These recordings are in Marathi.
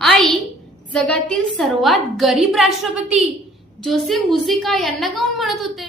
आई, जगातील सर्वात गरीब राष्ट्रपती जोसेफ मुजिका यांना काऊन म्हणत होते?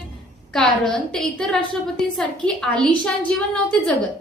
कारण ते इतर राष्ट्रपतींसारखी आलिशान जीवन नव्हते जगत.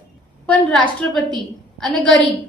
पण राष्ट्रपती आणि गरीब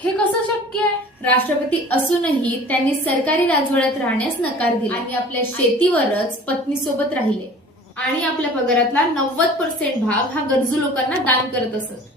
हे कसं शक्य आहे? राष्ट्रपती असूनही त्यांनी सरकारी राजवाड्यात राहण्यास नकार दिला आणि आपल्या शेतीवरच पत्नीसोबत राहिले आणि आपल्या पगारातला 90% भाग हा गरजू लोकांना दान करत असत.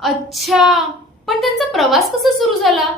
अच्छा, पण त्यांचा प्रवास कसा सुरू झाला?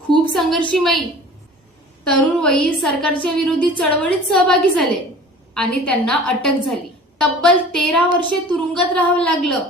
खूप संघर्षमयी. तरुण वयी सरकारच्या विरोधी चळवळीत सहभागी झाले आणि त्यांना अटक झाली. तब्बल 13 वर्षे तुरुंगात राहावं लागलं,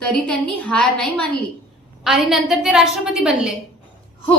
तरी त्यांनी हार नाही मानली आणि नंतर ते राष्ट्रपती बनले. हो,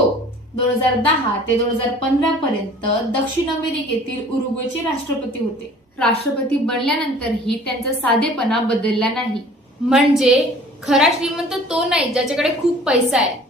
2010 ते 2015 पर्यंत दक्षिण अमेरिकेतील उरुग्वेचे राष्ट्रपती होते. राष्ट्रपती बनल्यानंतरही त्यांचा साधेपणा बदलला नाही. म्हणजे खरा श्रीमंत तो नाही ज्याच्याकडे खूप पैसा आहे,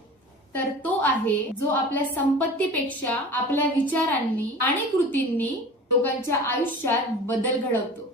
तर तो आहे जो आपल्या संपत्तीपेक्षा आपल्या विचारांनी आणि कृतींनी लोकांच्या आयुष्यात बदल घडवतो.